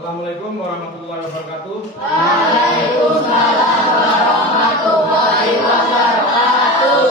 Assalamualaikum warahmatullahi wabarakatuh. Waalaikumsalam warahmatullahi wabarakatuh.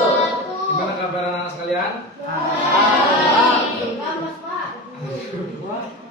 Gimana kabar anak-anak sekalian?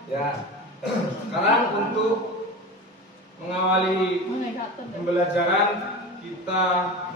Ya, sekarang untuk mengawali pembelajaran kita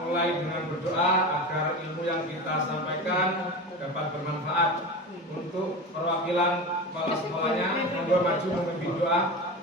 mulai dengan berdoa agar ilmu yang kita sampaikan dapat bermanfaat. Untuk perwakilan kepala sekolahnya, monggo maju memimpin doa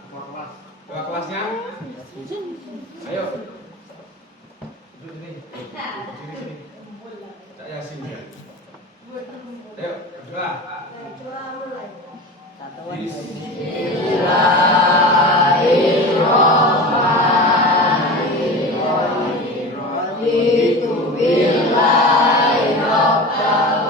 kelasnya. Ayo, duduk sini, sini. Cak Yasin ya. Ayo, berdoa.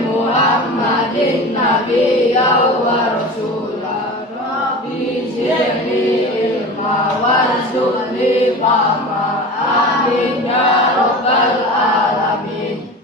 Muhammadin nabiyya wa rasulah rabbi zidni ilma warzuqni fahma amin ya rabbal alamin.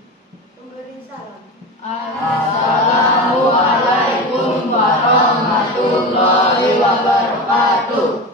Assalamualaikum warahmatullahi wabarakatuh.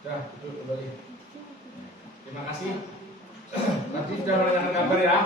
Sudah, duduk kembali. Terima kasih. Tadi sudah menanyakan kabar ya.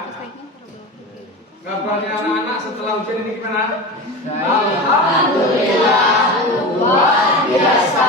Kabarnya anak-anak setelah ujian ini gimana? Alhamdulillah luar biasa.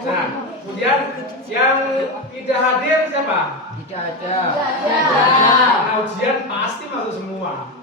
Nah, kemudian yang tidak hadir siapa? Tidak ada. Karena ujian pasti masuk semua.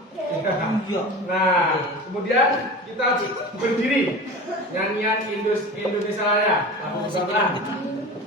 Nah, kemudian kita berdiri nyanyian Indonesia Raya. Lagu keberapa?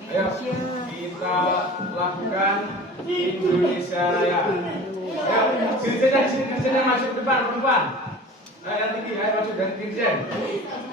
Ayo kita lakukan Indonesia Raya. Ayo, dirijennya maju ke depan, perempuan. Ayo yang tinggi, ayo maju dari dirijen.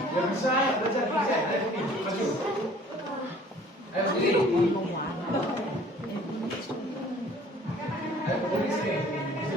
Biar bisa, ayo belajar dirijen. Ayo tinggi, maju. Ayo berdiri. Ayo berdiri sini.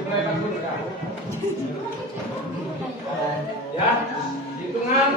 Mulai dulu ya. Ya, hitungan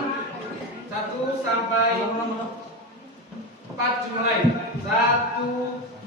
1 sampai 4 dimulai. 1,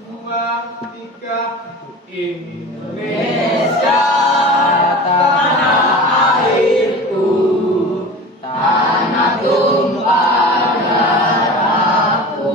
2, 3. Indonesia Tanah airku, tanah tumpah darahku,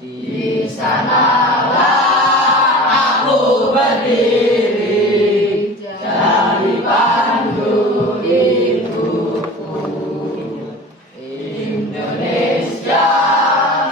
di sanalah aku berdiri, jadi pandu hidupku. Indonesia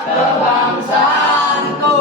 kebangsaanku,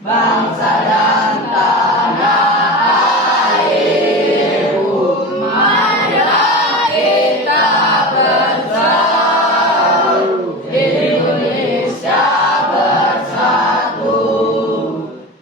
bangsa dan tanah airku. Marilah kita bersatu, Indonesia bersatu.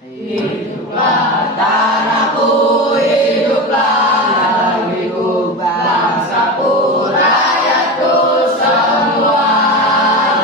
Hiduplah tanahku, hiduplah negeriku, bangsaku, rakyatku semuanya.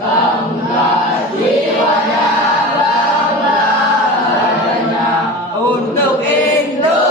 Bangga jiwanya, bangga badannya, untuk Indonesia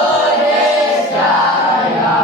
Raya.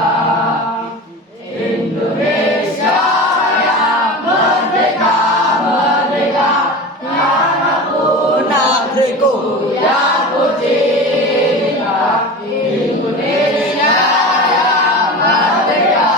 Indonesia Raya, merdeka, merdeka, tanahku, negeriku yang ku cinta. Indonesia Raya, merdeka,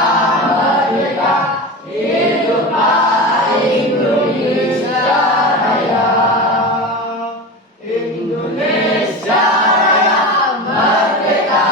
merdeka, hiduplah Indonesia Raya. Indonesia Raya, merdeka,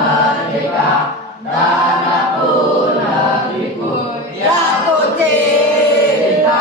merdeka, tanahku, negeriku yang ku cinta.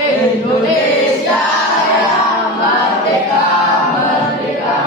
Indonesia Raya, merdeka, merdeka,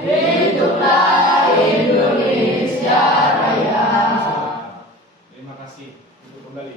hiduplah Indonesia Raya. Terima kasih. Duduk kembali.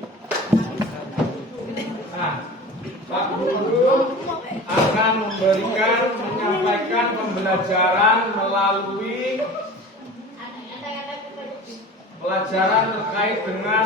Nah, Pak Guru akan menyampaikan pembelajaran melalui pelajaran terkait dengan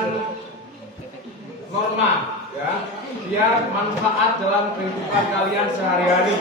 norma, ya, biar manfaat dalam kehidupan kalian sehari-hari,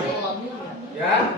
ya.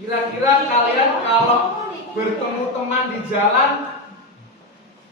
Kira-kira kalian kalau bertemu teman di jalan,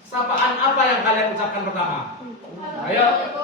sapaan apa yang kalian ucapkan pertama? Ayo.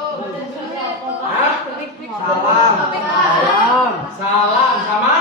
Hah? Salam. Salam sama?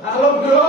Halo bro.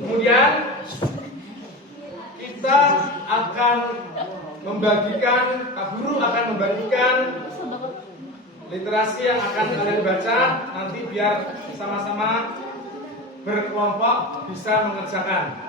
Kemudian kita akan membagikan, Pak Guru akan membagikan literasi yang akan kalian baca nanti biar sama-sama berkelompok bisa mengerjakan.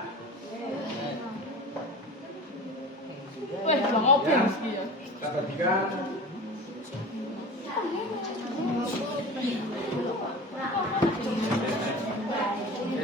Ya, kita bagikan.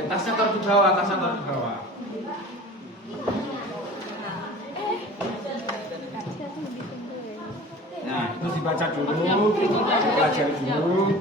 Tasnya taruh di bawah, tasnya taruh di bawah. Nah, itu dibaca dulu, pelajari dulu.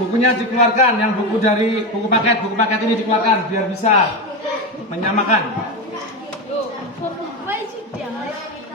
Bukunya dikeluarkan, yang buku paket ini dikeluarkan biar bisa menyamakan.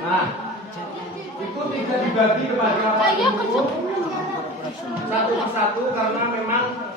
Nah, itu tidak dibagi kepada guru satu persatu karena memang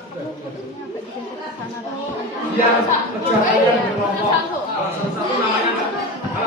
biar kerjanya berkelompok. Kalau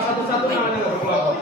satu-satu namanya nggak berkelompok.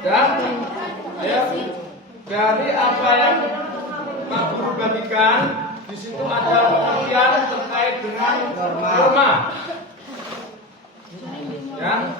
Dan ayo dari apa yang Pak Guru bagikan di situ ada pengertian terkait dengan norma. Ya,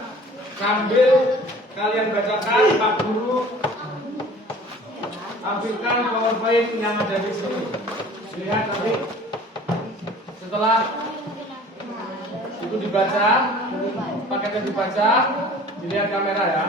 sambil kalian bacakan, Pak Guru tampilkan PowerPoint yang ada di sini. Lihat nanti setelah itu dibaca, paketnya dibaca, dilihat kamera ya.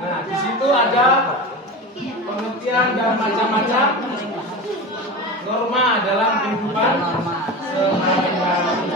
Nah, di situ ada pengertian dan macam-macam norma dalam kehidupan sehari-hari.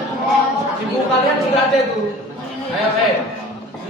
Di buku kalian juga ada itu. Ayo,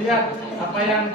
lihat apa yang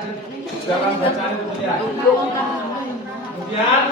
dalam bacaan itu lihat. Kemudian,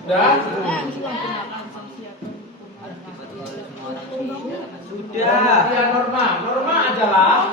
sudah. Pengertian norma. Norma adalah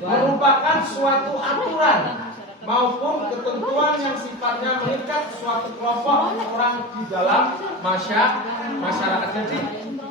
merupakan suatu aturan maupun ketentuan yang sifatnya mengikat suatu kelompok orang di dalam masyarakat. Jadi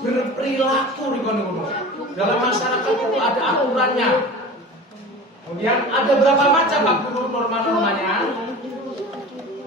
berperilaku di dalam masyarakat itu ada aturannya. Kemudian ada berapa macam Pak Guru norma-normanya?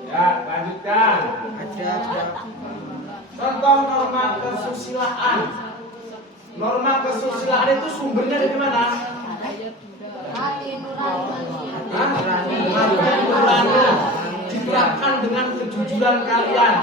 Ya, lanjutkan. Contoh norma kesusilaan. Norma kesusilaan itu sumbernya dari mana? Hati nurani diterapkan dengan kejujuran kalian.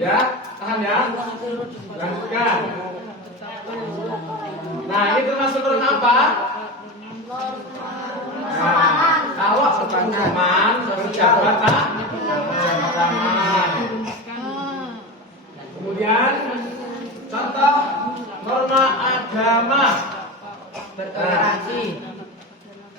Ya, paham ya? Lanjutkan. Nah, ini termasuk norma apa? Nah, kalau teman berjabat tangan. Kemudian contoh norma agama. Bertoleransi.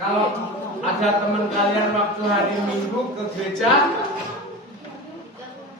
Kalau ada teman kalian waktu hari Minggu ke gereja,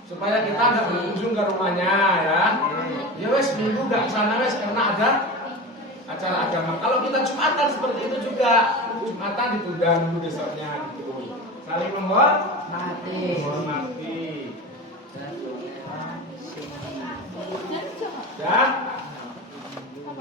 supaya kita nggak berkunjung ke rumahnya ya. Ya wes Minggu nggak kesana wes karena ada acara agama. Kalau kita Jumatan seperti itu juga, Jumatan ditunda dulu besoknya gitu. Saling menghormati. Ya.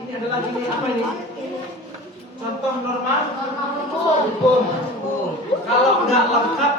Ini ada lagi nih apa ini? Contoh norma hukum. Kalau nggak lengkap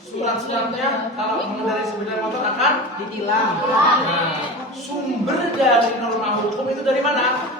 surat-suratnya, kalau mengendarai sepeda motor akan ditilang. Nah, sumber dari norma hukum itu dari mana?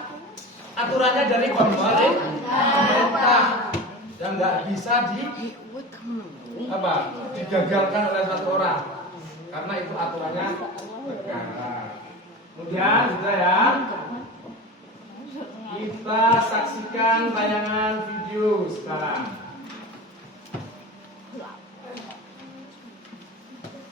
Aturannya dari pemerintah dan nggak bisa digagalkan oleh satu orang karena itu aturannya negara. Kemudian sudah ya. Kita saksikan tayangan video sekarang.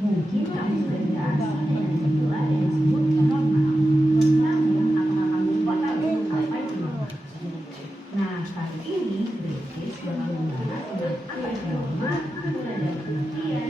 Mungkin kamu sudah tidak asing dengan istilah yang disebut norma. Namun, apakah kamu tahu apa itu norma? Nah, kali ini British bakal membahas tentang apa itu norma, mulai dari pengertian,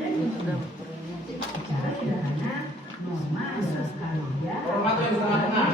dan juga secara sederhana, norma adalah kaedah Norma itu yang di tengah-tengah.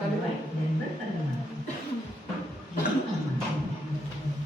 baik dan berterima. Jadi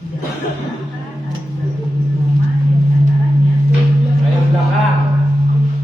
di dalam masyarakat ada satu jenis norma yang diantaranya Ayo belakang.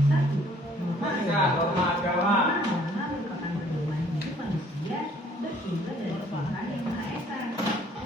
satu, norma Ya, norma agama. norma merupakan pedoman hidup manusia bersumber dari Tuhan yang Maha Esa.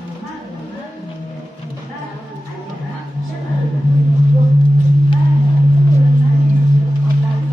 Norma agama terdiri dari kisah, ajaran, dan aturan.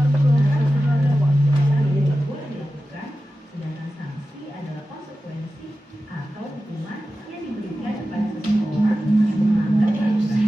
Perintah adalah perbuatan yang boleh dilakukan, sedangkan sanksi adalah konsekuensi atau hukuman yang diberikan kepada seseorang yang melanggar peraturan.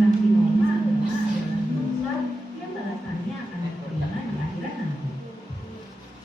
Sanksi norma agama adalah dosa yang balasannya akan diterima di akhirat nanti.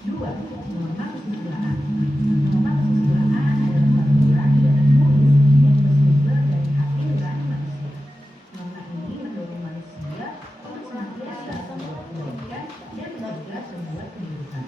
Dua, norma kesusilaan. Norma kesusilaan adalah peraturan yang tertulis yang bersumber dari hati nurani manusia. Norma ini mendorong manusia untuk senantiasa berbuat kebaikan dan mencegah sebuah keburukan.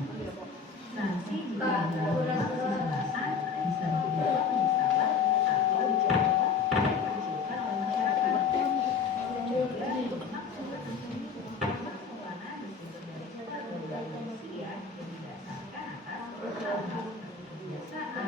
Sanksi jika melanggar kesusilaan bisa berupa penyesalan atau dicontoh dan dipercayai oleh masyarakat. Tiga, maksud kesopanan bersumber dari dasar budaya manusia yang didasarkan atas hal-hal seperti kebiasaan,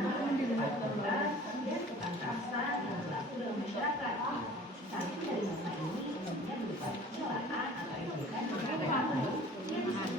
aturan, dan kepantasan yang berlaku dalam masyarakat. Sanksi dari norma ini umumnya berupa celaan atau ejekan kepada orang lain yang disebut sebagai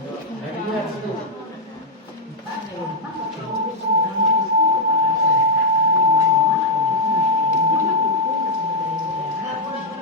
empat, maksud hukum norma hukum merupakan syariat atau norma atau hukum. Norma hukum bersumber dari negara atau syariat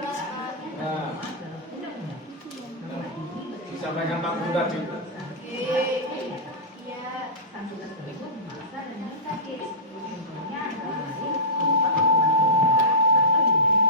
yang tertuang dalam undang-undang. Norma ini Disampaikan Pak Guru tadi. sanksi tersebut memaksa dan menyakit. Contohnya antara lain berupa hukuman penjara atau denda.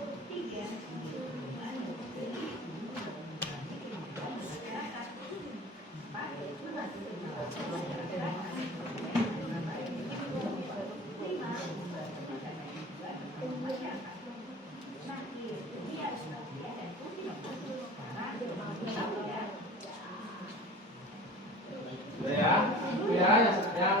Yang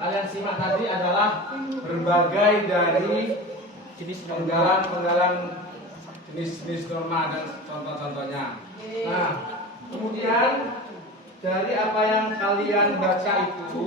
kalian simak tadi adalah berbagai dari penggalan jenis-jenis norma dan contoh-contohnya. Nah, kemudian dari apa yang kalian baca itu,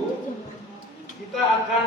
kita akan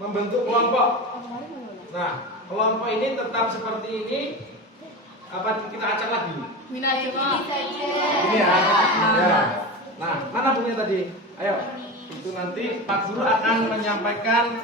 membentuk kelompok. Nah, kelompok ini tetap seperti ini. Apa kita acak lagi? Ini saja. Ini ya. Ya. Nah, mana punya tadi? Ayo. Itu nanti Pak Guru akan menyampaikan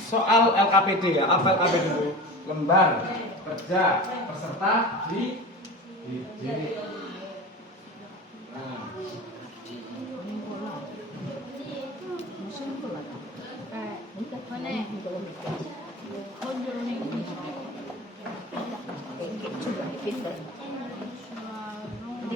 soal LKPD ya. Apa LKPD dulu? Lembar kerja peserta didik. Nah.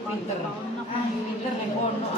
Pinter nih kono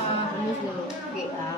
pinter.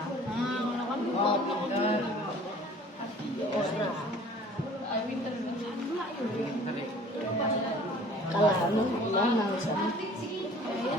Kalau anu nang sama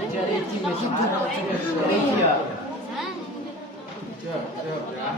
Jadi Iya. Jawab ya.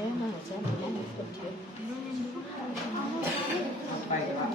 nang sama Apa itu Pak?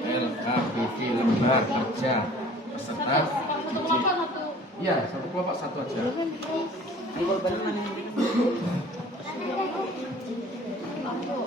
LKPD lembar kerja peserta didik. Iya, satu kelompok satu aja.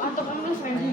atau kamu friendly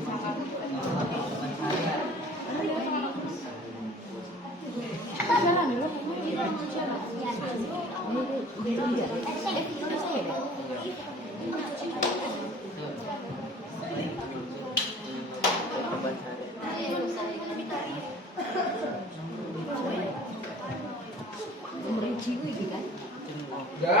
Ya,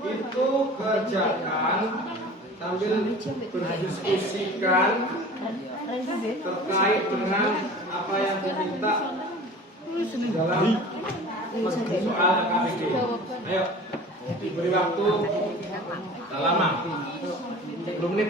itu kerjakan sambil berdiskusikan terkait dengan apa yang diminta dalam soal KPD. Ayo, beri waktu. Tak lama. 10 menit.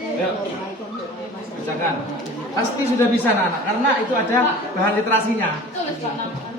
Ayo, kerjakan. Pasti sudah bisa anak, karena itu ada bahan literasinya.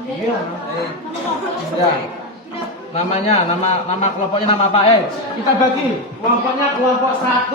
Iya. Ya. Namanya, nama kelompoknya nama apa? Kita bagi kelompoknya kelompok 1,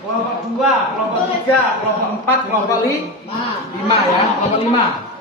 kelompok 2, kelompok 3, kelompok 4, kelompok 5 ya, kelompok 5.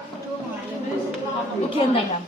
Iki enteng kan?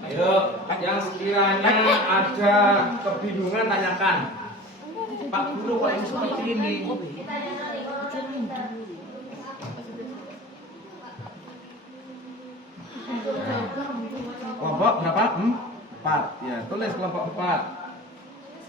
Ayo, yang sekiranya ada kebingungan tanyakan. Pak Guru kok yang seperti ini? Kelompok berapa? 4. Ya, tulis kelompok 4.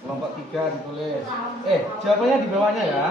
Kelompok 3 ditulis. Jawabannya di bawahnya ya.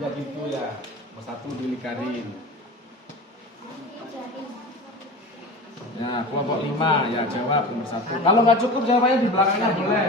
Ya gitu ya. Nomor 1 dilikarin. Ya, kelompok 5 ya jawab nomor 1. Kalau nggak cukup jawabannya di belakangnya boleh.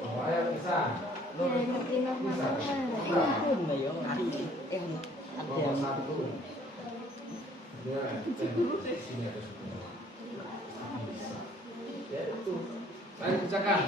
Oh, ayo bisa. Kelompok 1. Ya, sini ada semua. Ya itu. Ayo kerjakan.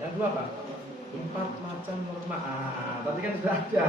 Yang dua apa? 4 macam norma. Tadi kan sudah ada.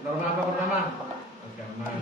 Norma apa pertama? Agama.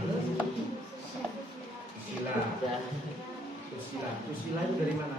Susila itu dari mana?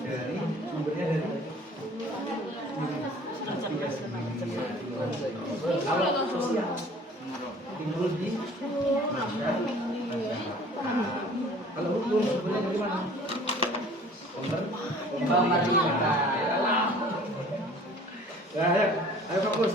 Dari sumbernya dari kalau sosial timbul di kalau hukum sumbernya dari mana? Pemerintah. Ya, ayo fokus.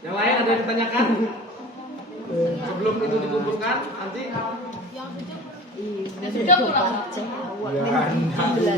Yang lain ada yang ditanyakan? Sebelum itu dikumpulkan, nanti sudah pulang. Ya,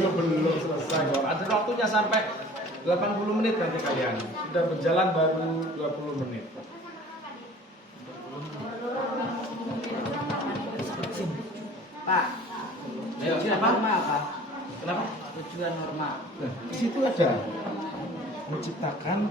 belum selesai kok. Ada waktunya sampai 80 menit nanti kalian. Sudah berjalan baru 20 menit. Pak, Ayo, siapa? norma apa? Kenapa? Tujuan norma. Nah, di situ ada menciptakan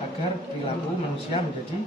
agar perilaku manusia menjadi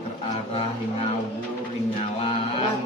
terarah, ngawur, nyalan,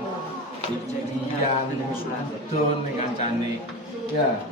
kejadian, sudon, kancane. Ya.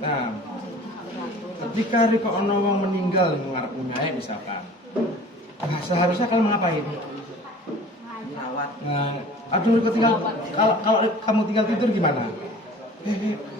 Nah, ketika riko ono wong meninggal ngarep unyae misalkan. Nah, seharusnya kalian ngapain? Merawat. Nah, aduh kalau kamu tinggal tidur gimana?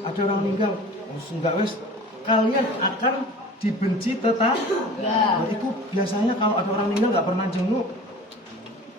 Ada orang meninggal. Oh, enggak wes. Kalian akan dibenci tetangga. Nah, itu biasanya kalau ada orang meninggal nggak pernah jenguk,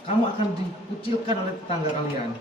kamu akan dikucilkan oleh tetangga kalian.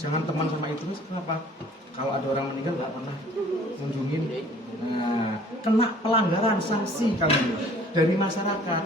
Jangan teman sama itu. Kenapa? Kalau ada orang meninggal nggak pernah kunjungin. Nah, kena pelanggaran sanksi kamu dari masyarakat.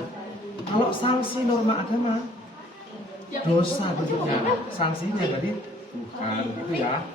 Kalau sanksi norma agama, dosa bentuknya, sanksinya dari Tuhan, gitu ya.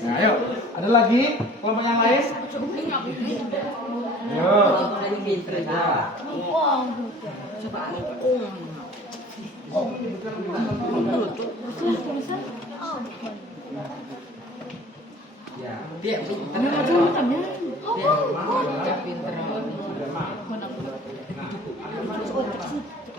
Nah, ayo, ada lagi kelompok yang lain? Ayo. Dari pinter. Coba Ya. dia pinter. Dia pinter.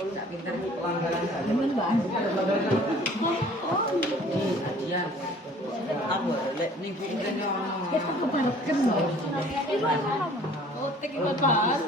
Nggak pinter. Pelanggaran Kajian. Apa? Lek ning pinter yo. Otik ikut bahas.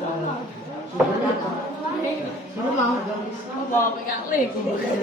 Mau pegang lagi. Puter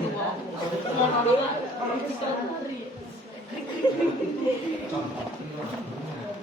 gitu. Mau nolong.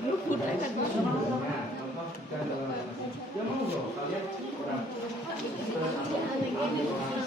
Lu puter kan.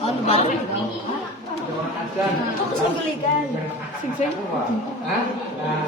Oh, baru. Ada orang adan. Kok kesembelikan? Sing-sing. Hah? Nah,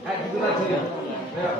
kayak gitu aja ya. Ayo.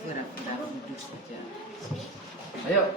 Kira-kira duduk saja. Ayo.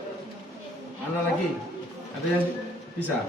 Mana lagi? Ada yang bisa?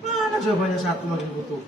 Mana jawabannya satu lagi butuh?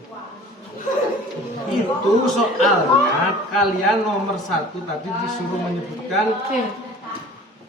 Itu soalnya kalian nomor 1 tadi disuruh menyebutkan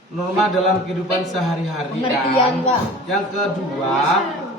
norma dalam kehidupan sehari-hari Pengertian, kan. Pak. Yang kedua,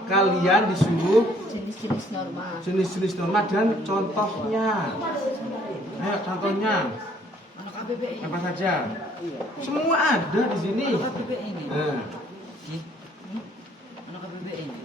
kalian disuruh Jenis-jenis norma. jenis-jenis norma dan contohnya. Ayo contohnya. Anak KBBI. Apa saja? Semua ada di sini. Anak KBBI ini. Nah, Anak KBBI ini.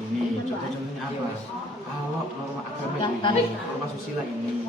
ini contoh-contohnya apa? Kalau norma agama ini, norma susila ini,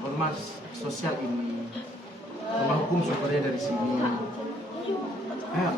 norma sosial ini, norma hukum sumbernya dari sini. Ayo,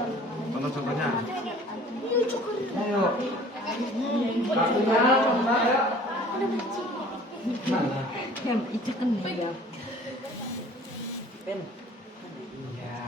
contoh-contohnya. Ayo. Satunya, contoh ya. Mana? Yang itu kan ya. Pen. Ya.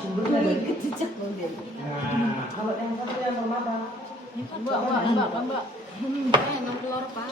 Sumbernya dari. Kecicak loh dia. Nah, kalau yang satu yang norma apa? Mbak. Nang keluar Pak.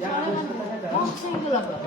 Yang ada sebenarnya ada. Oh, saya bilang, Pak.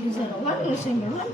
Bisa kan singgungan.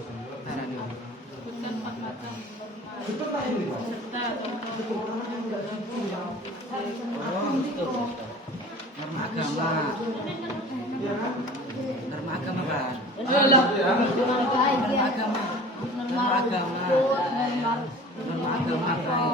Betul tak ini? Norma agama. Norma agama kan. Dengan baik Norma ya. agama. Norma agama. Norma agama kai.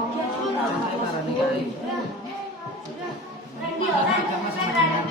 Sampai para nikai. Norma agama sama dengan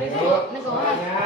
Ayo, soalnya.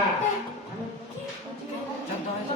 contohnya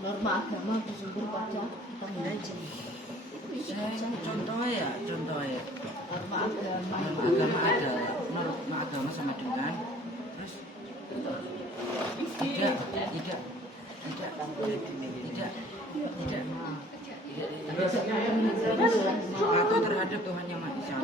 norma agama bersumber pada kita mengaji. contohnya Norma agama norma agama ada norma agama sama dengan terus tidak patuh terhadap Tuhan Yang Maha Esa.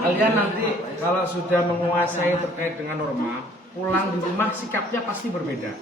Kalian nanti kalau sudah menguasai terkait dengan norma, pulang di rumah sikapnya pasti berbeda.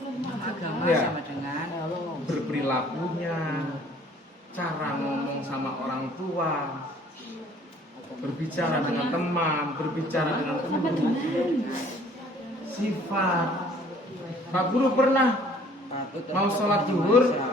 Norma agama Ya. sama dengan Berperilakunya, cara ngomong sama orang tua, berbicara dengan teman, berbicara dengan guru, sifat. Pak Guru pernah patuh mau terhadap sholat Tuhan Yang zuhur Maha Esa.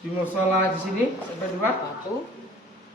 di musola di sini sampai 2 Patuh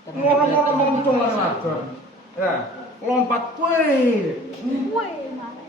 ngomong-ngomong kenceng lah, ya lompat, weh,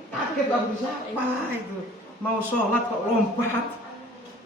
kaget aku siapa itu mau sholat kok lompat.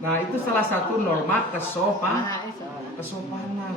Nah itu salah satu norma kesopanan,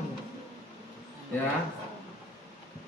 ya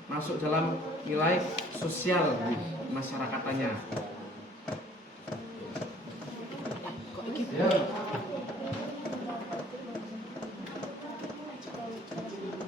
masuk dalam nilai sosial di masyarakatnya. Ya.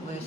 wes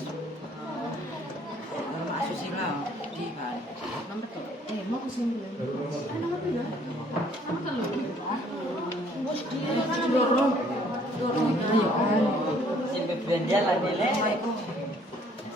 norma asusila di kan mau kesini sampai belanja lah nilai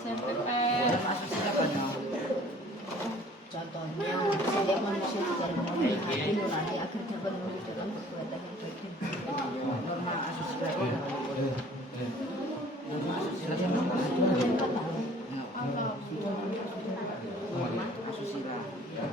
SMPP. norma asusila kan ya. contohnya setiap manusia tidak memenuhi hati nurani agar dapat memenuhi dalam perbuatan yang baik. norma asusila norma asusila sama norma asusila Ya.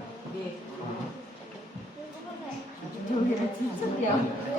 kok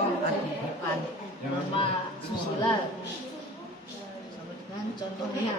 ada Bukan norma susila sama dengan contohnya.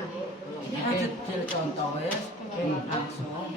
aja jadi contoh ya langsung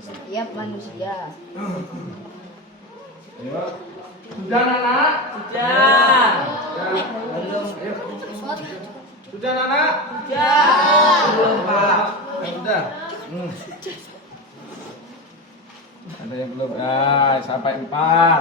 Setiap manusia Ayo. Sudah Nana? sudah Ya. belum Sudah Nana? belum Pak Ya, sudah. Ada yang belum? Ah, sampai 4.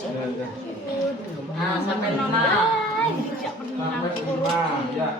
Ya, ya. nah sampai 5 Sampai 5. Ya.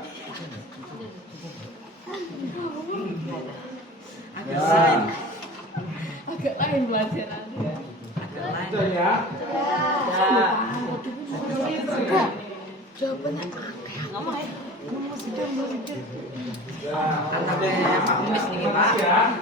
ada sign agak lain pelajarannya. Betul ya. Jawabannya ngomong ya. Kata kayak Pak Mis nih Pak. Ya.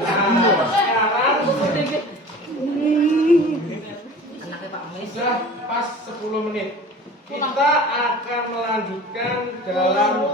Nah, sekarang Anaknya Pak Mis. sudah pas 10 menit. Kita akan melanjutkan dalam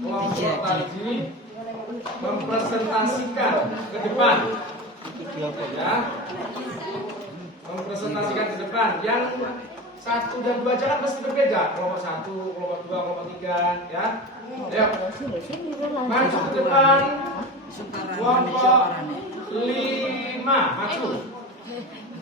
kelompok tadi mempresentasikan ke depan. Ya. Mempresentasikan ke depan. Yang 1 dan 2 aja kan pasti berbeda. Kelompok 1, kelompok 2, kelompok 3, ya. Ayo. Maju ke depan. Kelompok 5, maju.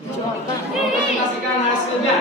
Presentasikan hasilnya.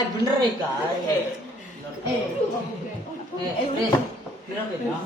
Bener ya Kak. Kira beda.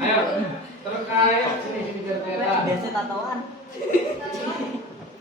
Ayo, terkait sini biar kelihatan. Biasa tatoan.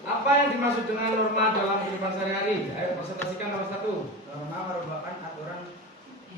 Apa yang dimaksud dengan norma dalam kehidupan sehari-hari? Ayo presentasikan nomor 1. Norma merupakan aturan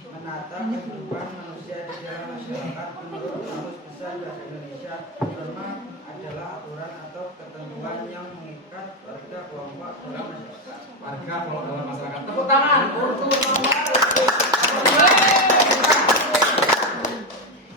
menata kehidupan manusia di dalam masyarakat menurut Kamus Besar Bahasa Indonesia. Norma adalah aturan atau ketentuan yang mengikat warga kelompok dalam masyarakat. Warga kalau dalam masyarakat. Tepuk tangan untuk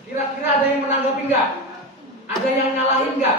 kira-kira ada yang menanggapi enggak? Ada yang nyalahin enggak?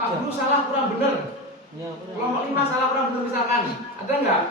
Pak Guru salah kurang bener. Kelompok 5 salah kurang bener misalkan. Ada enggak?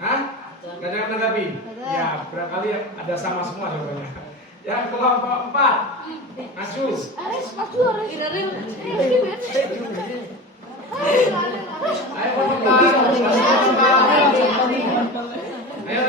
Hah? Enggak ada yang menanggapi? Ya, barangkali ada sama semua jawabannya. Yang kelompok 4 maju. Ayo kelompok 4. Ayo,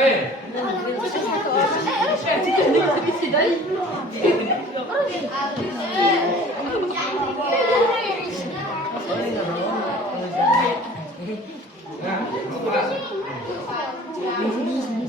Nah, kelompok 4.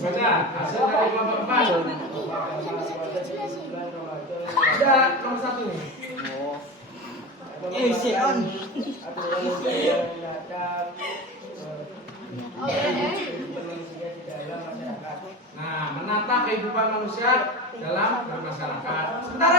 Baca hasil dari kelompok 4. Ada nomor 1 nih. Sion. Nah, menata kehidupan manusia dalam bermasyarakat. Sebentar.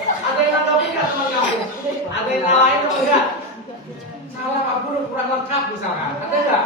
Ada yang nanggapi nggak teman kamu? Ada yang lain atau enggak? Salah Pak Guru kurang lengkap misalkan. Ada enggak?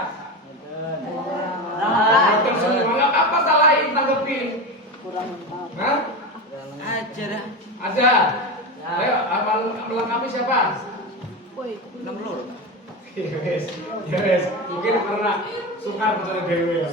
Ada semua nggak apa salahin tanggepin. Hah? Aja dah. Ada. Ayo, apa melengkapi siapa? Nomor. Yes. Mungkin pernah sukar mencari dewe ya.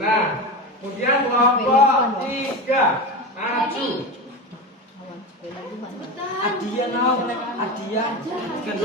Nah, kemudian kelompok 3 maju. Adia nau, Adia kan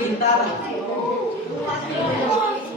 pintar.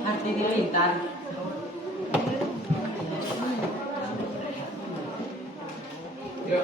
Artinya pintar. Yuk.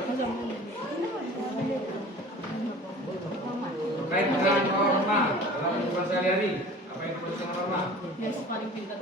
Terkait dengan norma dalam kehidupan sehari-hari, apa yang dimaksud dengan norma? Yang paling pintar.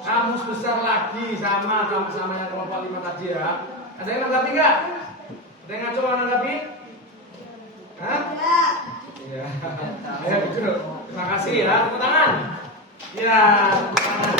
Kamus besar lagi sama yang kelompok 5 tadi ya. Ada yang nanggapi nggak? Ada yang ngaco nanggapi? Hah? Iya. Ya betul. Terima kasih ya. Tepuk tangan. Ya. Tepuk tangan.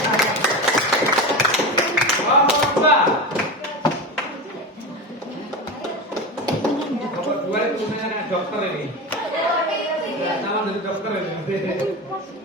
Kelompok 2. Kelompok 2 itu sebenarnya dokter ini. Ya, salam dari dokter ini.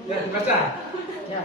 Ya, dibaca. Ya.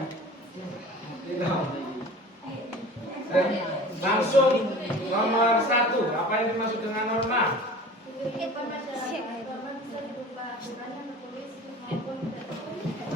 Langsung nomor 1. Apa yang dimaksud dengan norma?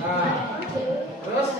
Nah, terus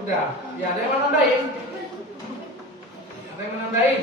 udah. Ya, ada yang menambahin? Ada yang menambahin?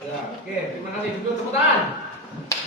Ya, oke. Terima kasih. Duduk tepuk tangan.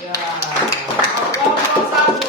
Ya. Kelompok 1.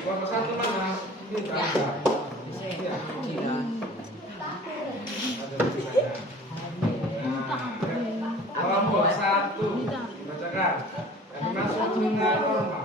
Kelompok 1 mana? Ini ada. Iya. Kelompok 1 dibacakan. Yang dimaksud dengan norma.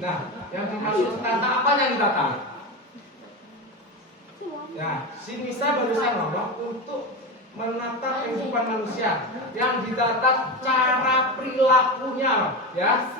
Nah, yang dimaksud tata apa yang ditata? Ya, si Nisa barusan ngomong untuk menata kehidupan manusia yang ditata cara perilakunya, ya,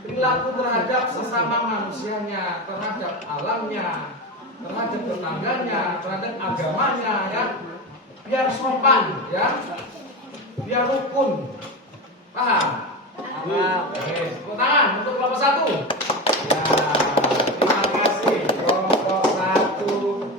perilaku terhadap sesama manusianya, terhadap alamnya, terhadap tetangganya, terhadap agamanya, ya, biar sopan, ya, biar rukun, paham? Oke, tepuk tangan untuk kelompok 1. Ya, terima kasih kelompok 1.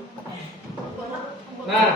Nah,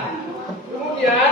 kemudian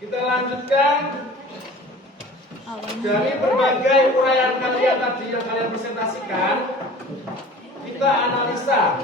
kita lanjutkan dari berbagai uraian kalian tadi yang kalian presentasikan, kita analisa,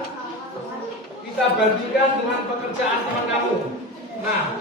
kita bandingkan dengan pekerjaan teman kamu. Nah,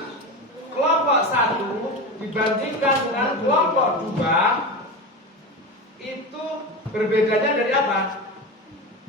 kelompok 1 dibandingkan dengan kelompok 2 itu berbedanya dari apa?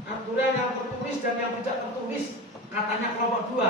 Aturan yang tertulis dan yang tidak tertulis, katanya kelompok 2.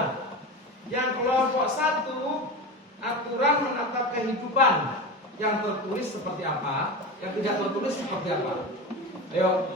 Yang kelompok 1 aturan menatap kehidupan, yang tertulis seperti apa, yang tidak tertulis seperti apa. Ayo.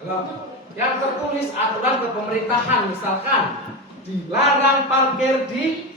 Halo. Yang tertulis aturan kepemerintahan, misalkan dilarang parkir di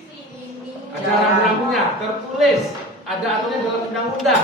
ada rambu-rambunya, tertulis, ada aturan dalam undang-undang.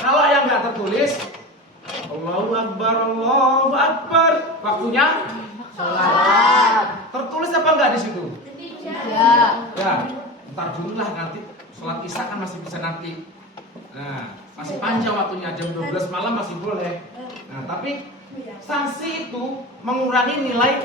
Kalau yang nggak tertulis, Allahu Akbar, Allahu Akbar, waktunya sholat. Tertulis apa enggak di situ? Ya, ntar dulu lah, nanti sholat isya kan masih bisa nanti. Nah, masih panjang waktunya, jam 12 malam masih boleh. Nah, tapi sanksi itu mengurangi nilai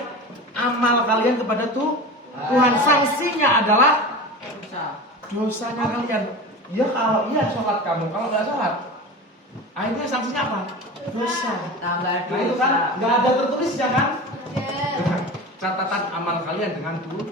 amal kalian kepada Tuhan. Sanksinya adalah dosanya kalian. Ya kalau iya sholat kamu, kalau nggak sholat, akhirnya sanksinya apa? Dosa. Nah itu kan nggak ada tertulisnya kan? Catatan amal kalian dengan Tuhan.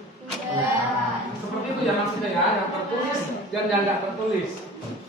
Seperti itu ya maksudnya ya, yang tertulis dan yang nggak tertulis.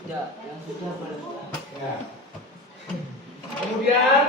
Ya, yang sudah boleh. Ya. Kemudian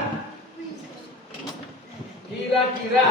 kira-kira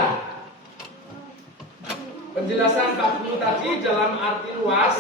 penjelasan Pak Guru tadi dalam arti luas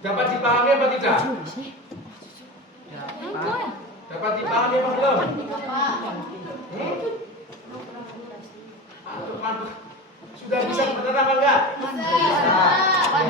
dapat dipahami apa tidak? Dapat dipahami apa belum? Sudah bisa benar apa enggak? Ya.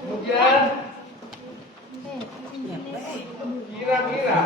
Kemudian kira-kira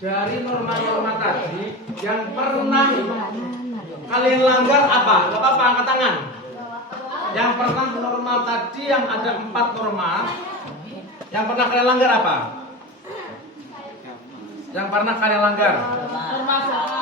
dari norma-norma tadi yang pernah kalian langgar apa? Gak apa-apa, angkat tangan. Yang pernah norma tadi yang ada 4 norma, yang pernah kalian langgar apa? Yang pernah kalian langgar.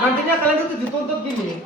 Nantinya kalian itu dituntut gini,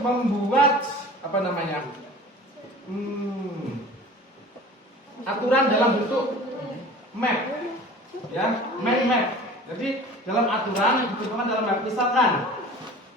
membuat apa namanya? Aturan dalam bentuk map, ya, mind map. Jadi dalam aturan ditentukan dalam map. Misalkan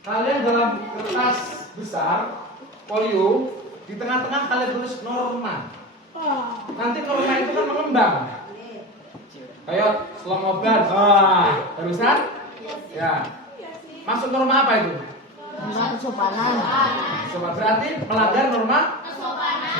kalian dalam kertas besar folio, di tengah-tengah kalian tulis norma. Nanti norma itu kan mengembang. Kayak selomoban. Barusan? Ya. Maksud norma apa itu? Norma kesopanan. Sobat, berarti melanggar norma?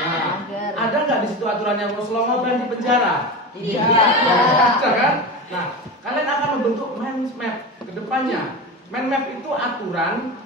Nah, ada nggak di situ aturannya mau selomoban di penjara? Tidak. Ada kan? Nah, kalian akan membentuk mind map ke depannya. Mind map itu aturan,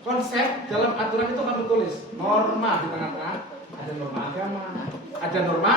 konsep dalam aturan itu akan tulis norma di tengah-tengah. Ada norma agama, ada norma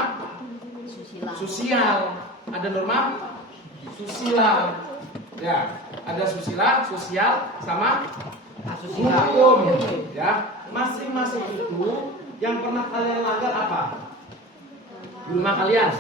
sosial, ada norma susila. Ya, ada susila, sosial, sama hukum. Ya, masing-masing itu yang pernah kalian langgar apa? Di rumah kalian?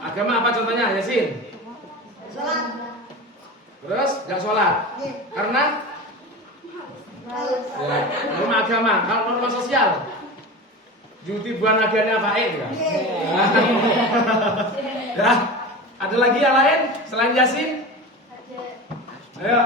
Agama apa contohnya? Yasin? Terus gak sholat? Karena? Ya, norma agama. Kalau norma sosial? Judi buan agennya baik ya? Ya. Ada lagi yang lain selain Yasin? Ayo.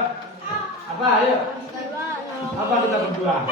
Apa? Ayo. Apa kita berdua?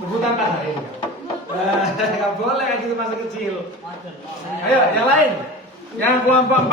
Rebutan kan hari ini? Gak boleh kayak gitu masih kecil. Ayo, yang lain. Yang kelompok 4.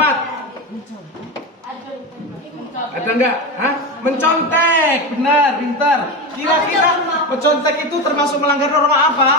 Ada enggak? Hah? Mencontek. Benar, pintar. Kira-kira mencontek itu termasuk melanggar norma apa?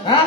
Hah?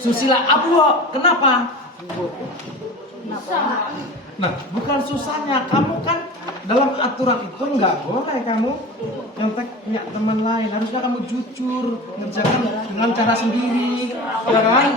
Susila Abu, kenapa? Nah, bukan susahnya. Kamu kan dalam aturan itu nggak boleh kamu nyontek punya teman lain. Harusnya kamu jujur, ngerjakan dengan cara sendiri, ya kan?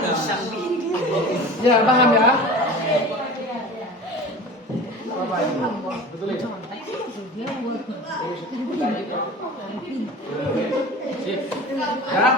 Ya, paham ya? Apa ini? Betul ya? Sip. Ya,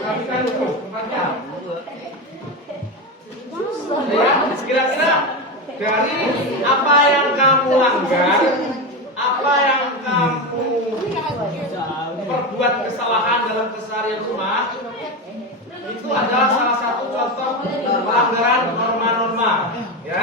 rapikan dulu tempatnya. Ya, kira-kira dari apa yang kamu langgar, apa yang kamu perbuat kesalahan dalam keseharian rumah, itu adalah salah satu contoh pelanggaran norma-norma, ya.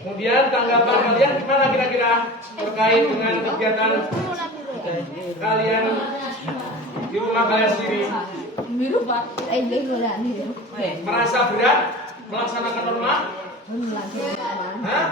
Kemudian tanggapan kalian gimana kira-kira terkait dengan kegiatan kalian di rumah kalian sendiri? Merasa berat melaksanakan norma? Hah?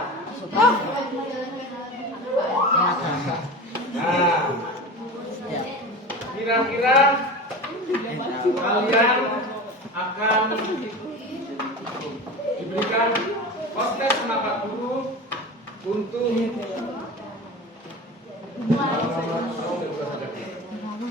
Nah, kira-kira kalian akan diberikan kontes semangat guru untuk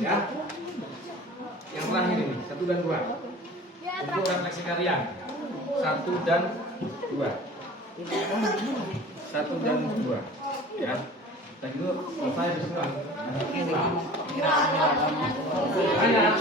ya. Yang terakhir ini 1 dan 2 untuk refleksi karya 1 dan 2 1 dan 2 ya. Kita gitu selesai semua. Banyak.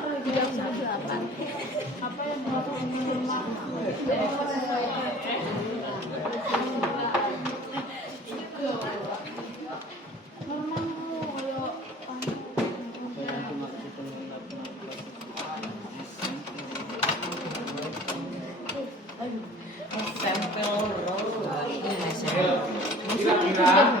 Kira-kira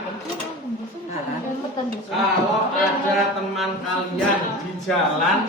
kalau ada teman kalian di jalan,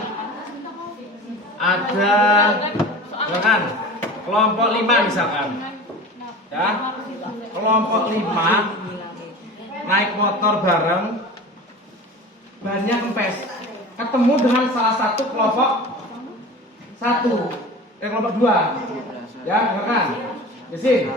ada kan kelompok 5 misalkan, ya, kelompok 5 naik motor bareng, bannya kempes, ketemu dengan salah satu kelompok 2, ya, kan? Yesin.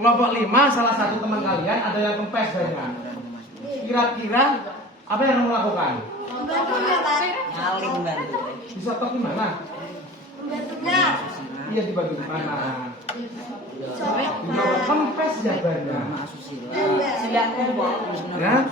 Kelompok 5 salah satu teman kalian ada yang kempes banyak. Kira-kira apa yang kamu lakukan? Ngaling bantu. Bisa tahu gimana? Iya, dibantu di mana? Kempes ya banyak. Sudah kumpul. Ya?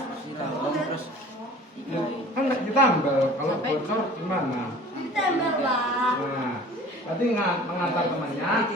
Kan ditambal. Kalau bocor gimana? Nah, berarti mengantar temannya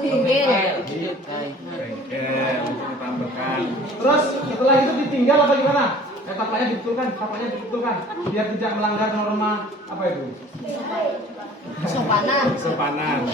bengkel ditambahkan. Terus setelah itu ditinggal apa gimana? Tapaknya dibetulkan biar tidak melanggar norma apa itu? Sopanan.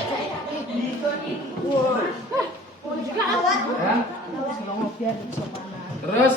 Ya? Terus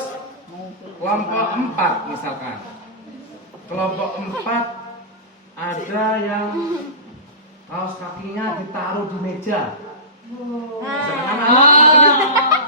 kelompok 4 misalkan. Kelompok 4 ada yang kaos kakinya ditaruh di meja.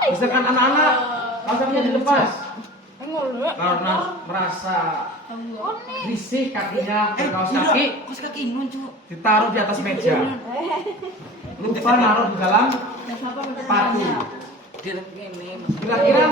Misalkan anak-anak kaos kakinya dilepas karena merasa risih kakinya kaos kaki ditaruh di atas meja. Lupa naruh di dalam sepatu. Kira-kira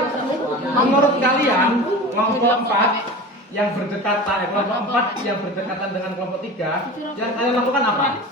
menurut kalian kelompok 4 yang berdekatan, kelompok 4 yang berdekatan dengan kelompok 3, yang kalian lakukan apa?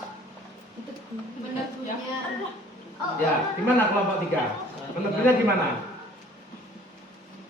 Ya, gimana kelompok 3? Menurutnya gimana?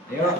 Ayo.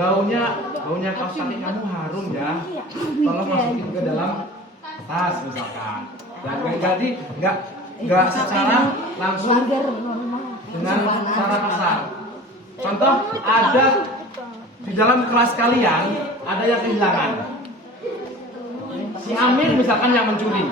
Baunya kaos kaki kamu harum ya. Tolong masukin ke dalam tas misalkan. Dan jadi nggak secara langsung dengan cara kasar. Contoh, ada di dalam kelas kalian ada yang kehilangan. Si Amir misalkan yang mencuri.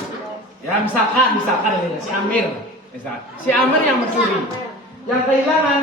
Ya misalkan ini si Amir. Si Amir yang mencuri. Yang kehilangan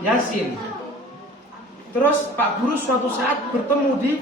Yasin. Terus Pak Guru suatu saat bertemu di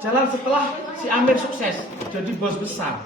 jalan setelah si Amir sukses jadi bos besar.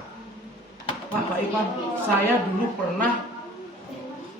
Pak Irwan, saya dulu pernah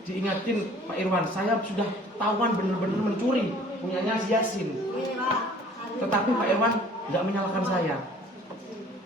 diingatin Pak Irwan, saya sudah ketahuan benar-benar mencuri punyanya si Yasin. Tetapi Pak Irwan tidak menyalahkan saya.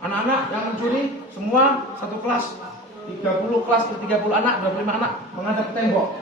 Anak-anak yang mencuri semua satu kelas 30 kelas 30 anak 25 anak menghadap ke tembok.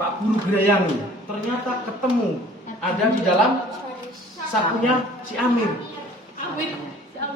Pak Guru gerayangi, ternyata ketemu ada di dalam sakunya si Amir.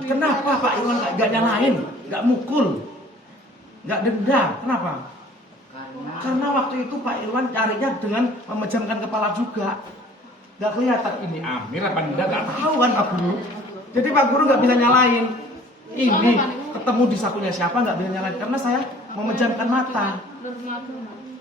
Kenapa Pak Irwan gak nyalain, gak mukul, gak denda? Kenapa? Karena waktu itu Pak Irwan carinya dengan memejamkan kepala juga. Gak kelihatan ini Amir apa enggak, gak tahu kan Pak Guru. Jadi Pak Guru gak bisa nyalain. Ini ketemu di sakunya siapa gak bisa nyalain karena saya memejamkan mata.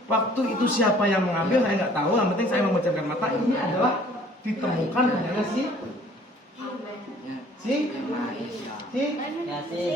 Waktu itu siapa yang mengambil saya nggak tahu. Yang penting saya memejamkan mata. Ini adalah ditemukan punyanya si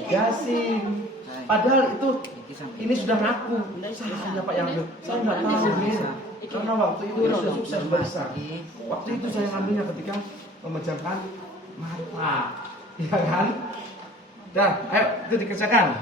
Yasin. Padahal itu ini sudah ngaku. Saya Pak yang ambil. Saya nggak tahu Mir. Karena waktu itu sudah sukses besar. Waktu itu saya ngambilnya ketika memejamkan mata. Ya kan? Dah, ayo itu dikerjakan.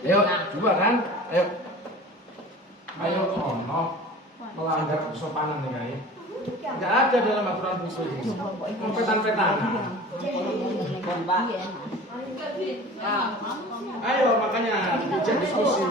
Ayo, coba kan? Ayo melanggar kesopanan nih guys. Nggak ada dalam aturan khusus. Petan-petan. Ayo makanya dijak diskusi.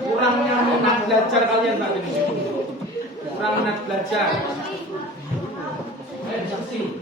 Kurangnya minat belajar kalian tadi di situ. Kurang minat belajar. Ayo diskusi.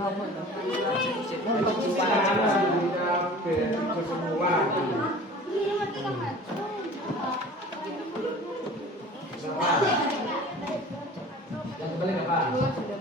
Yang kembali apa?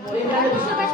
Ini ada di sini.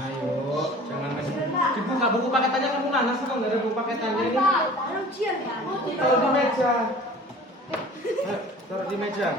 Ayo, jangan masih dibuka buku paketannya kamu nanas kok nggak ada buku paketannya ini. Taruh di meja. Taruh di meja.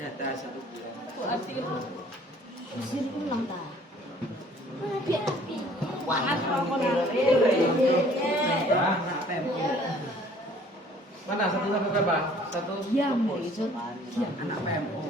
Data 1 bulan. Mana satu sampai berapa? Satu. Anak PMO.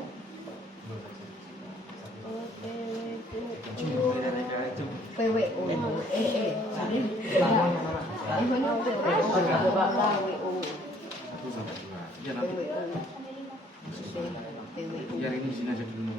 Biar ini sini aja dulu.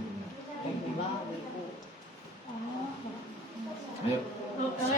Ayo.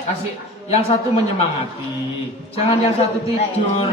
Kasih yang satu menyemangati, jangan yang satu tidur.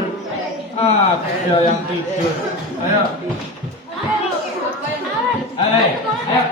Ada yang tidur. Ayo. Ayo.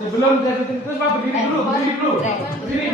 Sebelum jatuh terus Pak berdiri dulu. Berdiri.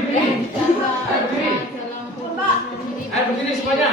Ayo berdiri semuanya.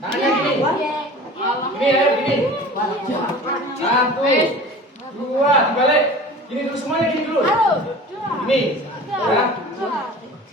Tangannya gini. Gini. 1, 2, dibalik. Gini dulu semuanya gini dulu. Gini. Ya.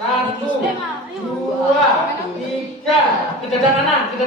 1, 2, 3. Ke dada kanan. 4.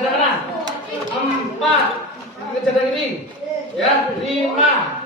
Ke dada kiri. Ya, 5,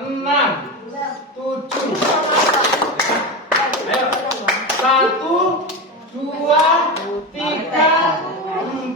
6, 7. Ayo. 1, 2, 3,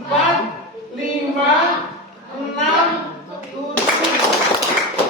4, 5, 6, 7.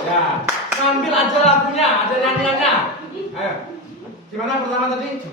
Ya, sambil aja lagunya, ada nyanyiannya. Ayo. Gimana pertama tadi?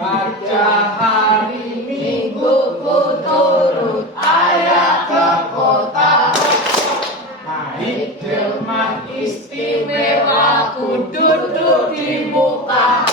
Baca hari Minggu ku turut ayah ke kota. Naik delman istimewa ku duduk di muka.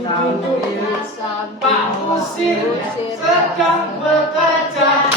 Sambil Pak Usir sedang bekerja.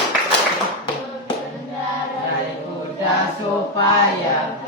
Naik kuda supaya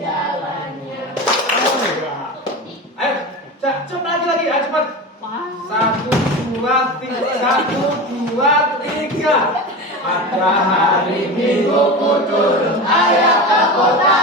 jalannya. Ayo, coba lagi, ayo cepat. 1, 2, 3. pada hari Minggu turun ayah ke kota.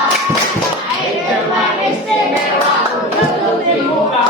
Hidup istimewa duduk di muka.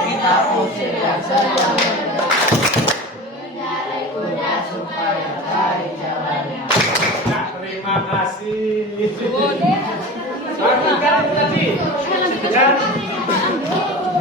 Kita usir yang sedang mengendarai kuda supaya cari jalannya. Nah, terima kasih. Lakukan tadi.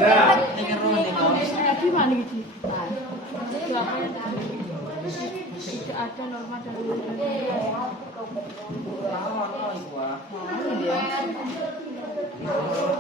Ya. Gimana gitu? Tidak ada norma dari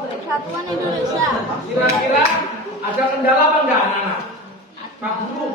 Persatuan Indonesia. Kira-kira ada kendala apa enggak anak-anak? Pak Guru,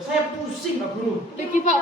saya pusing Pak Guru. Lagi Pak.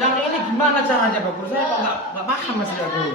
Yang ini gimana caranya Pak Guru? Saya kok nggak paham Mas Pak Guru.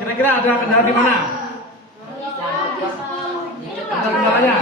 Kira-kira ada kendala di mana? Ada kendalanya?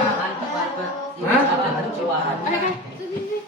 Hah?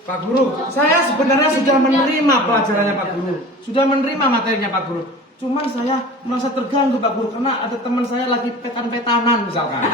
Pak Guru, saya sebenarnya sudah menerima pelajarannya Pak Guru, sudah menerima materinya Pak Guru. Cuman saya merasa terganggu Pak Guru karena ada teman saya lagi petan-petanan misalkan.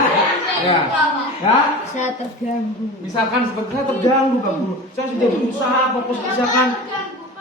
Ya, Saya terganggu. misalkan seperti saya terganggu Pak Guru. Saya sudah berusaha fokus misalkan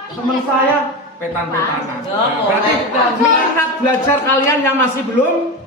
teman saya petan-petanan. Nah, berarti minat belajar kalian yang masih belum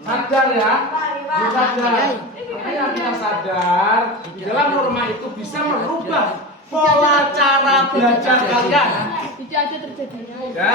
sadar ya, belum sadar. Makanya kita sadar di dalam norma itu bisa merubah pola cara belajar kalian. Tidak ada terjadinya. Ya,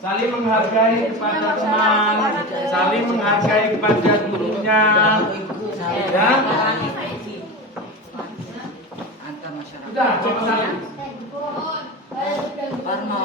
saling menghargai kepada teman, saling menghargai kepada gurunya. Ya, Antar masyarakat. sudah coba saling. Parno,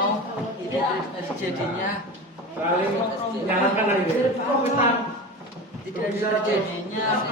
ide terjadinya Saling menyarankan lagi. Oh, kita tidak terjadinya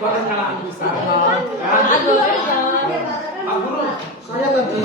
baru kalah bisa. Pak Guru, saya tadi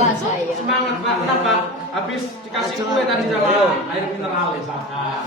semangat Pak. Kenapa? Habis dikasih kue tadi sama air mineral misalkan.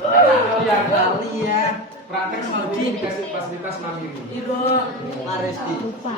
Kalian kali ya. praktek sendiri dikasih fasilitas mandiri. Iro, laris di. Lupa.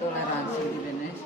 Toleransi di Benes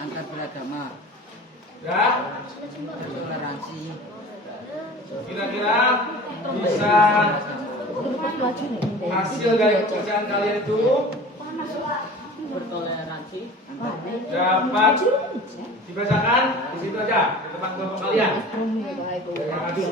antar beragama. Ya, Toleransi. kira-kira bisa Terus belajar ini. hasil dari pekerjaan kalian itu Bertoleransi. dapat dibacakan di situ aja di tempat kelompok kalian. Terima kasih.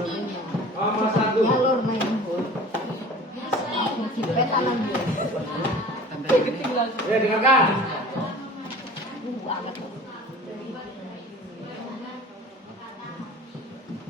Nomor 1. Nyalur main bol. Petanan dia. Ya, dengarkan. Banget.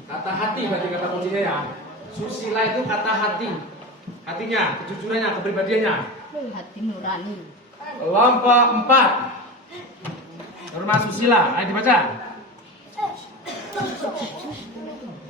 Kata hati berarti kata kuncinya ya. Susila itu kata hati. Hatinya, kejujurannya, kepribadiannya. Hati nurani. Kelompok 4. Norma susila, ayo dibaca.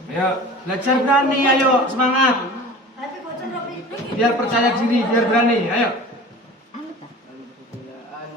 Ayo, belajar berani, ayo semangat. Biar percaya diri, biar berani, ayo.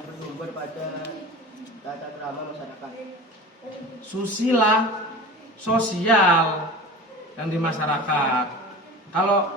Bersumber pada tata krama masyarakat. Susila sosial yang di masyarakat. Kalau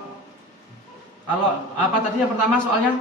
apa tadi yang pertama soalnya?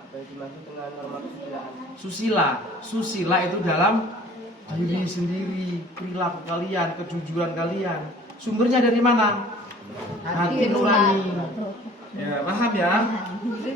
Apa yang dimaksud dengan norma kesusilaan? Susila itu dalam diri sendiri, perilaku kalian, kejujuran kalian. Sumbernya dari mana? Hati nurani. Ya, paham ya?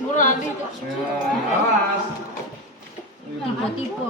Nurani itu. Ya, awas. Tipe-tipe.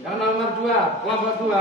Yang nomor 2, kelompok 2.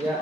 Ya.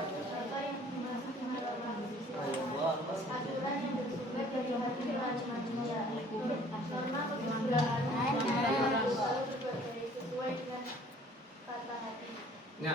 Ya,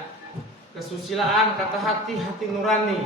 kesusilaan kata hati, hati nurani.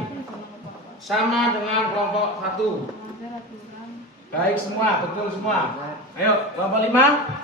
Sama dengan kelompok 1. Baik semua, betul semua. Ayo, kelompok 5.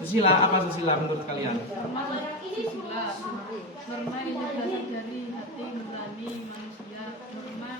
Susila, apa susila menurut kalian? Norma ini berasal dari hati nurani manusia. Norma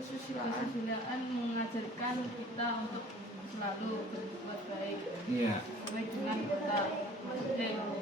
kesusilaan mengajarkan kita untuk selalu berbuat baik. Iya. Sesuai dengan kata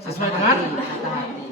Sesuai dengan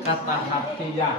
kata hati ya.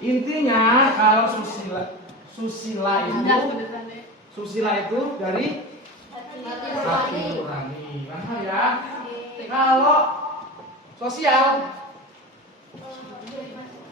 Intinya kalau susila itu dari hati nurani. Paham ya? Kalau sosial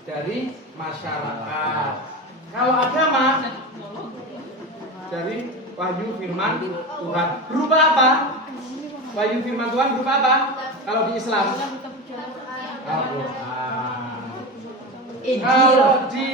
dari masyarakat. Kalau agama dari wahyu firman Tuhan. Berupa apa? Wahyu firman Tuhan berupa apa? Kalau di Islam Al-Quran. Kalau di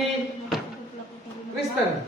Kristen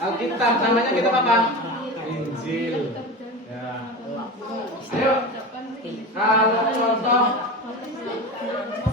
Alkitab namanya kitab apa? Injil. Ya. Ayo. Kalau contoh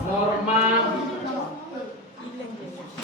norma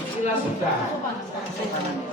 istilah sudah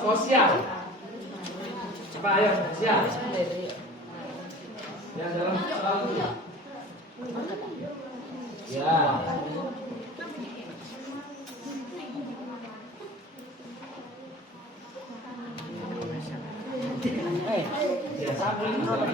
sosial. Apa ayo sosial? Yang dalam selalu. Ya.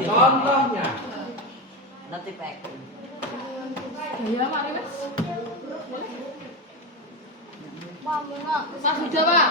Contohnya Nanti pack. Ya, mari Mas. Mas sudah, Pak.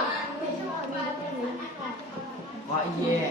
Wah iya.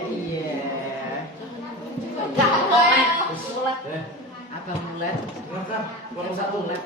Abang mulai. Ngangkat, kurang satu net.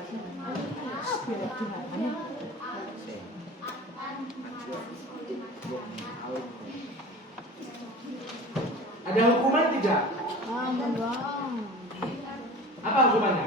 Ada hukuman tidak? Apa hukumannya?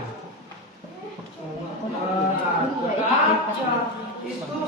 Ada. Itu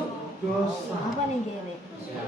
dosa. Apa nih gini? Ya.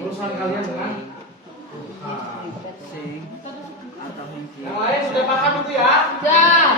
Urusan kalian dengan Tuhan. Yang lain sudah paham itu ya? Sudah.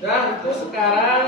Dan itu sekarang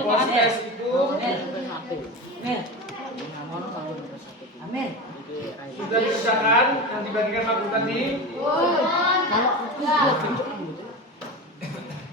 proses itu Amin. sudah dikerjakan yang dibagikan Pak Guru tadi.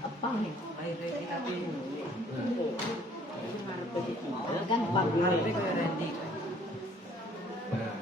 Apa nih? Kan Pak Randy kayak Randy. Nah,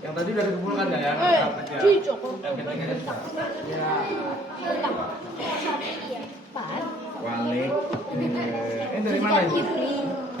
yang tadi udah dikumpulkan ya? Ya. Yang ketiga sudah. Ya. Wale. Ini dari mana ini?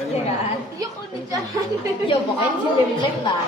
Dari mana? Yuk di jalan. Ya pokoknya sih lebih lek lah.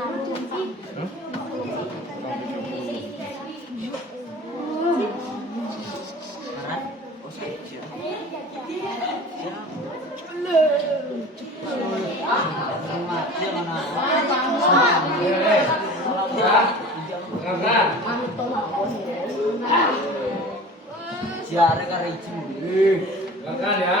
Siara kan izin. Silakan ya.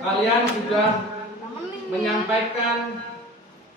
Kalian sudah menyampaikan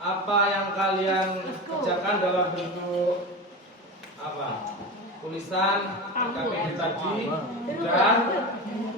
apa yang kalian kerjakan dalam bentuk apa? Tulisan KPD tadi sudah.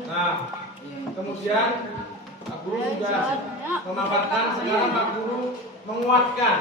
Nah, kemudian Pak Guru sudah memaparkan. Sekarang Pak Guru menguatkan.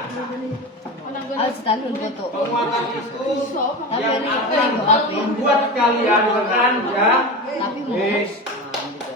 Harus tahu foto. Penguatan itu yang akan membuat kalian kan ya.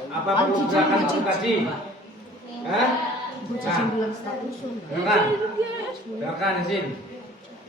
Apa perlu gerakan itu tadi? Hah? Nah, dengarkan izin.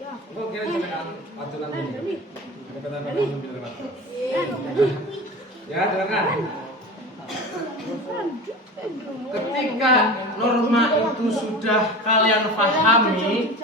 Kok kira-kira aturan ini? Ya, dengarkan. Ketika norma itu sudah kalian pahami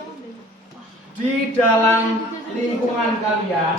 di dalam lingkungan kalian,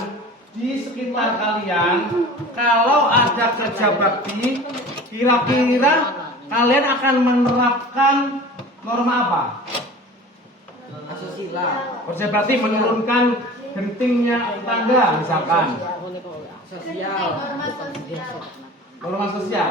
di sekitar kalian, kalau ada kerja bakti, kira-kira kalian akan menerapkan norma apa? Asusila. Kerja bakti menurunkan gentingnya tangga misalkan. Sosial. Norma sosial.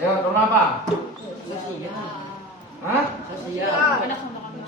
Ayo, norma apa? Sosial. Hah? Sosial.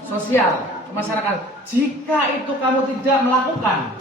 Sosial masyarakat. Jika itu kamu tidak melakukan,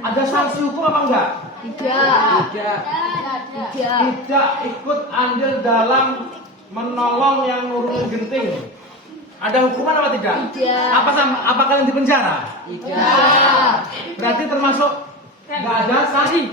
ada sanksi hukum apa enggak? Tidak ikut andil dalam menolong yang nurunin genting. Ada hukuman apa tidak? Apa kalian di penjara? Tidak. Berarti termasuk enggak ada sanksi.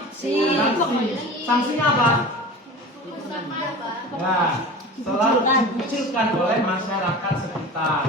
Sanksinya apa? Nah, selalu dikucilkan oleh masyarakat sekitar.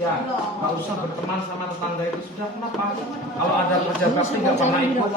Ya, nggak usah berteman sama tetangga itu sudah. Kenapa? Kalau ada kerja bakti nggak pernah ikut,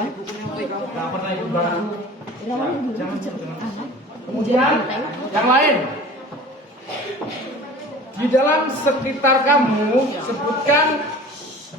nggak pernah ikut bantu. Ya, jangan. Kemudian yang lain. Di dalam sekitar kamu sebutkan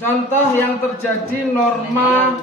contoh yang terjadi norma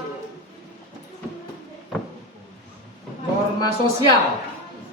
sosial.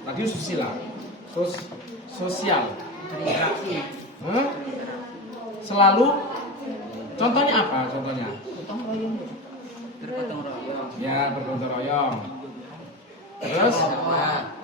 Tadi susila. Sosial. Selalu contohnya apa? Contohnya? Bergotong royong. Ya, bergotong royong. Terus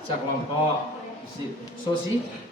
sekelompok sosial.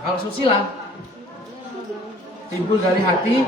Kalau susila timbul dari hati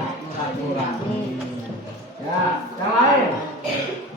nurani. Ya, yang lain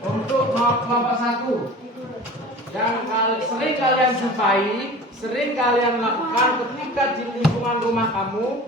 untuk kelompok 1 yang sering kalian jumpai, sering kalian lakukan ketika di lingkungan rumah kamu,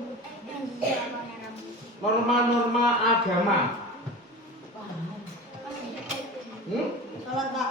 norma-norma agama. Salat, Pak.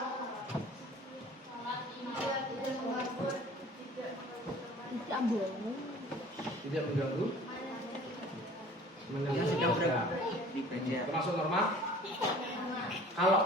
Tidak mengganggu. Yang sedang beribadah. Termasuk norma. Kalau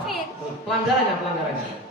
pelanggarannya.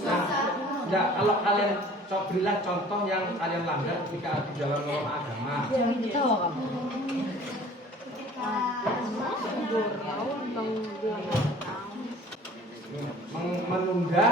Nah, ya, kalau kalian berilah contoh yang kalian langgar ketika di dalam norma agama. Menunda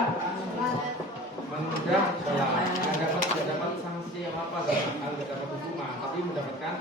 sholat, tidak dapat sanksi apa tidak dapat hukuman, tapi mendapatkan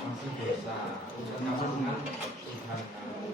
sanksi dosa. Urusan kamu dengan Tuhan kamu.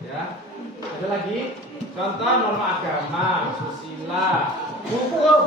Ya, ada lagi contoh norma agama, susila, hukum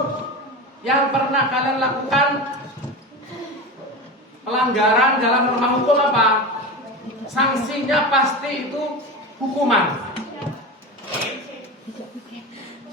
yang pernah kalian lakukan pelanggaran dalam norma hukum apa? Sanksinya pasti itu hukuman.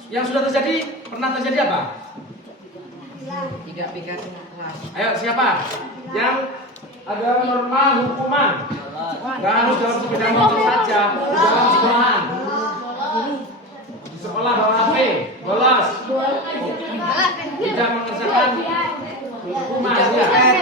Yang sudah terjadi, pernah terjadi apa? Tidak pikat kelas. Ayo siapa? Yang ada norma hukuman. Gak harus dalam sepeda motor saja, di dalam sekolahan. Di sekolah bawa HP, bolos. Tidak mengerjakan hukuman.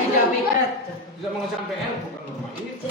Tidak pikat. Tidak mengerjakan PR, bukan norma itu.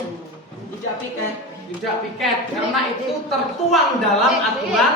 Tidak pikat. Tidak piket, karena itu tertuang dalam aturan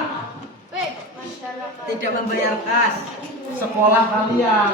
Tidak membayar kas. sekolah kalian.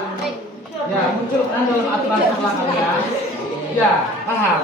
Ya, muncul kan dalam aturan sekolah kalian. Ya, paham.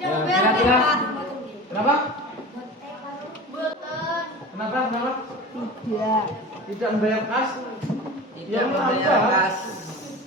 Ya, kira-kira kenapa? Kenapa? Tidak membayar kas. Tidak membayar kas.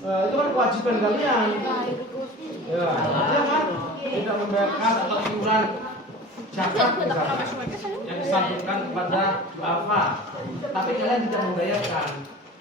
Itu kan kewajiban kalian. Ya, kan? Tidak membayar kas atau iuran zakat misalkan yang disambungkan kepada duafa, tapi kalian tidak membayarkan.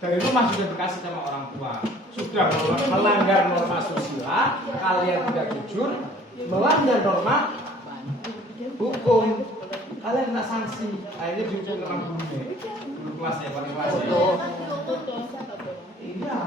Dari rumah sudah dikasih sama orang tua, sudah melanggar norma sosial, kalian tidak jujur, melanggar norma hukum, kalian kena sanksi. Akhirnya dihukum dengan guru kelasnya, wali kelasnya. Iya.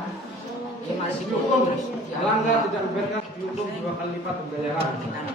Ya masih Dihukum, melanggar tidak membayarkan, dihukum 2 kali lipat pembayaran. Nah,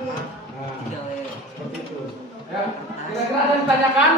seperti itu. Ya, kira-kira ada yang ditanyakan?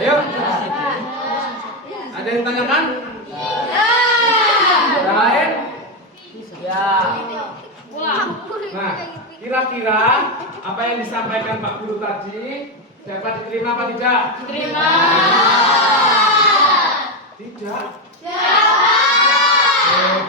Ayo. Ada yang ditanyakan? Yang lain? Ya. Nah, kira-kira apa yang disampaikan Pak Guru tadi dapat diterima apa tidak? Diterima. Tidak.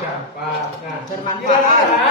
Dapat. Nah, Bermanfaat. kira-kira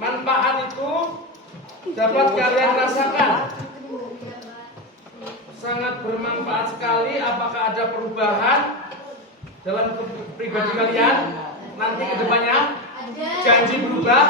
manfaat itu dapat kalian rasakan. Sangat bermanfaat sekali. Apakah ada perubahan dalam pribadi kalian nanti ke depannya? Janji berubah?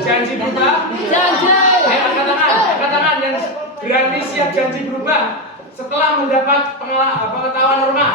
Janji berubah? Janji. Ayo angkat tangan yang berani siap janji berubah setelah mendapat pengetahuan norma.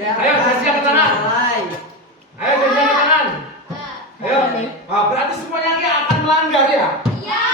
Ayo janji angkat tangan. Ayo janji angkat tangan. Ayo. Berarti semuanya ini akan melanggar ya? Iya.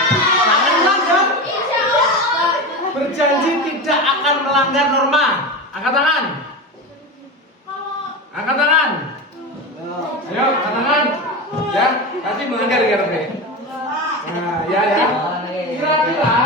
Akan melanggar? Berjanji tidak akan melanggar norma. Angkat tangan. Angkat tangan. Ayo, angkat tangan. Ya, nanti melanggar ya, Rebe. Nah, ya. Kira-kira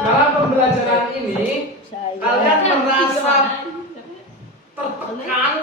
dalam pembelajaran ini kalian merasa tertekan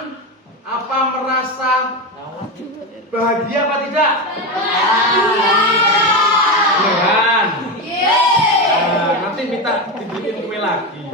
apa merasa Bahagia apa tidak? Iya kan? Nah, nanti minta dibikin kue lagi.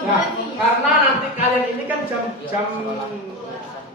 Nah, karena nanti kalian ini kan jam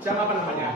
apa namanya?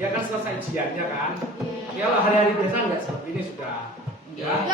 Ya kan selesai ujiannya kan? Ya lah hari-hari biasa nggak seperti ini sudah. Ya.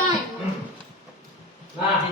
Nah,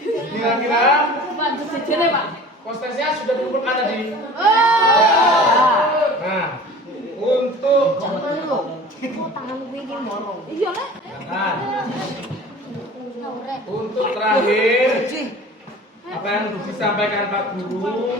kira-kira kostesnya sudah dikumpulkan tadi. Nah, untuk nah, untuk terakhir apa yang disampaikan Pak Guru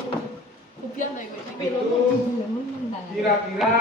itu kira-kira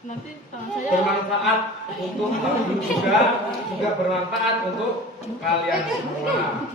nanti tangan saya bermanfaat untuk Pak Guru juga bermanfaat untuk kalian semua.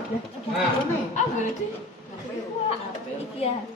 Nah,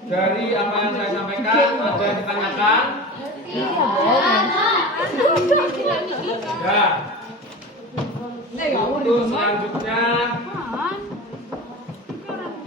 dari apa yang saya sampaikan ada yang ditanyakan? Ya. Untuk selanjutnya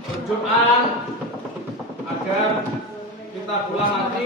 berdoa agar kita pulang nanti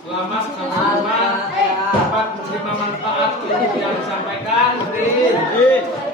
selamat sampai rumah, dapat menerima manfaat ilmu yang disampaikan.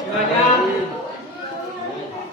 Kiranya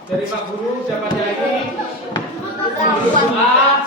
dari Pak Guru dapat ini doa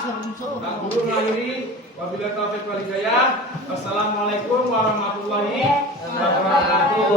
Pak Guru mengakhiri. Wabillahi taufiq wal hidayah. Wassalamualaikum warahmatullahi wabarakatuh.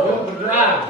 Yuk berdoa.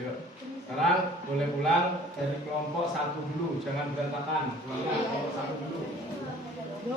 Yuk, sekarang boleh pulang dari kelompok 1 dulu, jangan berantakan. Pulangnya kelompok 1 dulu. Terima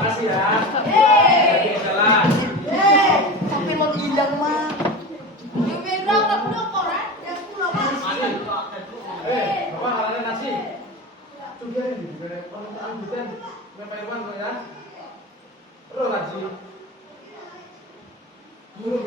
kasih ya. Jadi jalan. Tapi mau hilang mah. Yang beda nggak punya koran, yang punya mas. Bapak halangin nasi. Coba ini diberi orang bisa Pak Irwan ya. Terus nasi.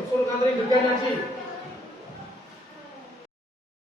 Suruh ngantri gergaji nasi.